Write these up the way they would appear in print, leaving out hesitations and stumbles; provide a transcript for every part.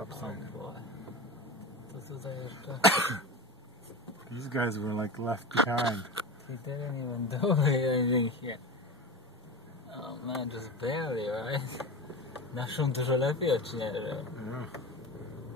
stop sign. These guys were like left behind. He didn't even do anything here. Oh man, just barely, right? Naszą dużo lepiej odcinek.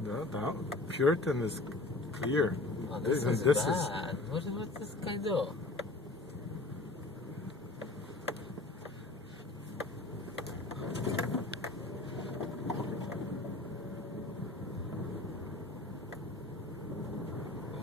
Yeah. No, Puritan is clear. Oh, this is bad. What this guy do?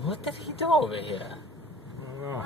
What did he do over here? I don't know.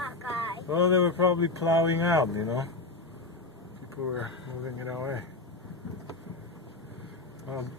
Well, they were probably plowing out, you know. People were moving it away.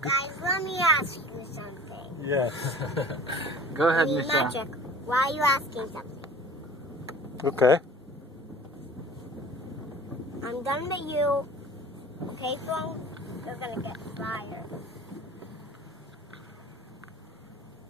Guys, let me ask you something. Yes. Go ahead, Misha. Misha. Magic, why are you asking something? Okay. I'm done with you. Okay, phone? You're gonna get fired.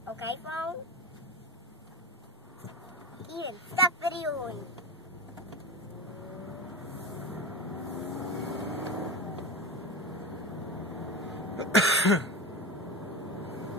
Okay, phone? Ian, stop videoing.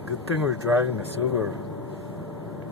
Good thing we're driving a Subaru.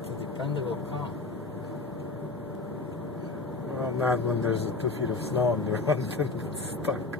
It's a dependable car. Well, not when there's 2 feet of snow on the road and it's stuck.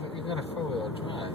But you got a 4-wheel drive.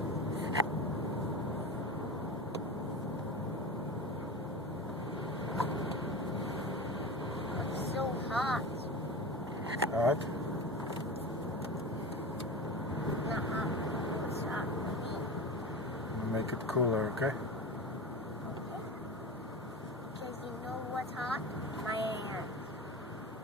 It's so hot. Hot? Not hot. It's hot. Make it cooler, okay? Because you know what's hot? My hair.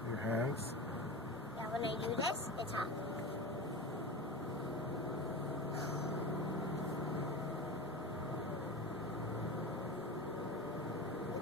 Your hands. Yeah, when I do this, it's hot.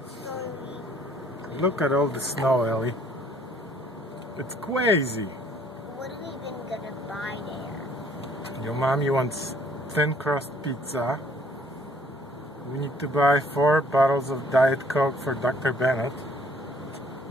It's so Look at all the snow, Ellie. It's crazy. What are we even gonna buy there? Your mommy wants thin crust pizza. We need to buy 4 bottles of Diet Coke for Dr. Bennett.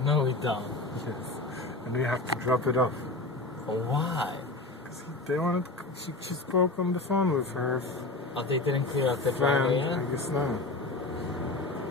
No, we don't. Yes. And we have to drop it off. Why? Because they wanted. She spoke on the phone with her Oh, they didn't clear up the friend. driveway yet? I guess not.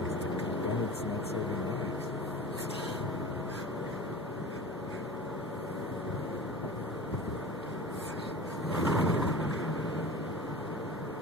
Dr. Bennett's not so nice.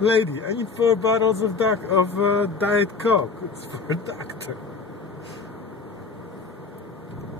Lady, I need 4 bottles of Diet Coke. It's for a doctor.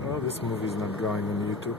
Oh, this movie's not going on YouTube.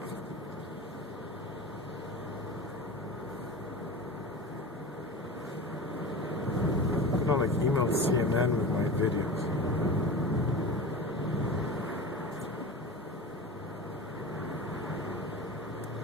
I'm gonna like email CNN with my videos.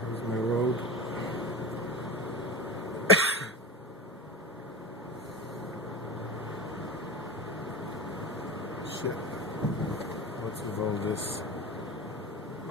Here's my road. Shit. What's with all this?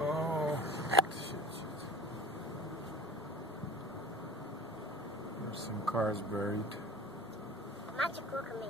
Oh, shit. There's some cars buried. Magic, look at me.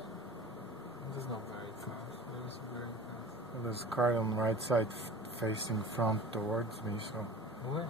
There's no buried cars. There's buried cars. Well, there's a car on the right side facing front towards me, so. Where?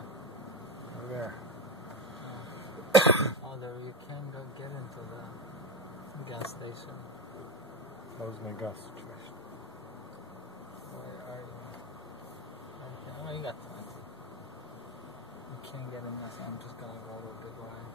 Over there. Oh, there you can go get into the gas station. That was my gas situation. Where are you? Okay, well, you got plenty. You can't get in this. I'm just gonna go to a big line.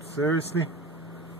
Seriously?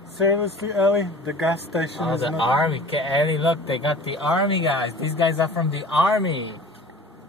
Seriously, Ellie? The gas station Oh, is the not... army. Ellie, look, they got the army guys. These guys are from the army.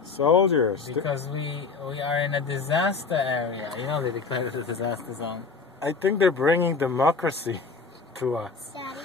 Soldiers. Because we are in a disaster area. You know they declared it a disaster zone. I think they're bringing democracy to us. Daddy,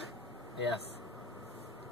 Yes.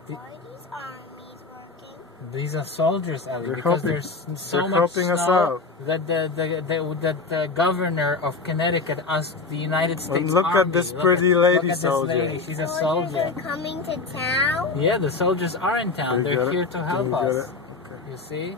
why are these armies working? These are soldiers, Ellie, They're because helping- there's so they're much helping us snow out. that the governor of Connecticut asked the United States look Army. at this pretty lady look at this soldier. lady. She's a Soldiers soldier. are coming to town? Yeah, the soldiers are in town. You They're get here it? to Can help you get us. it? Okay. You see?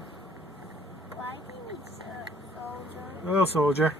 Why do you need soldiers? Hello, soldier.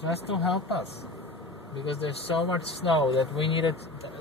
Just to help us. Because there's so much snow that we needed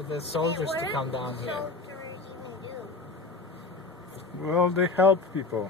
the soldiers to come down here. Soldiers even do? Well, they help people.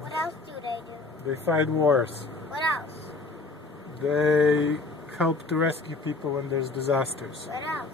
What else do they do? They fight wars. What else? They help to rescue people when there's disasters. What else?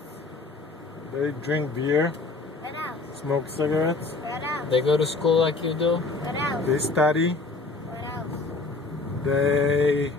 They drink beer, What else? smoke cigarettes, What else? They go to school like you do What else? they study, What else? they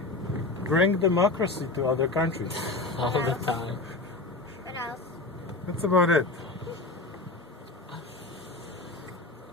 bring democracy to other countries. all the time. What else? That's about it.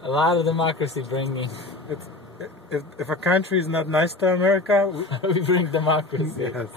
A lot of democracy bringing. It's, if a country is not nice to America, We bring democracy. yes.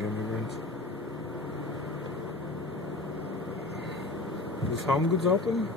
Immigrants. Is Home Goods open?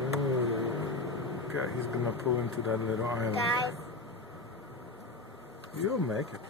Oh, God, he's gonna pull into that little island. Guys. You'll make it.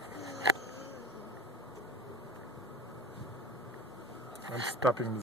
I'm stopping.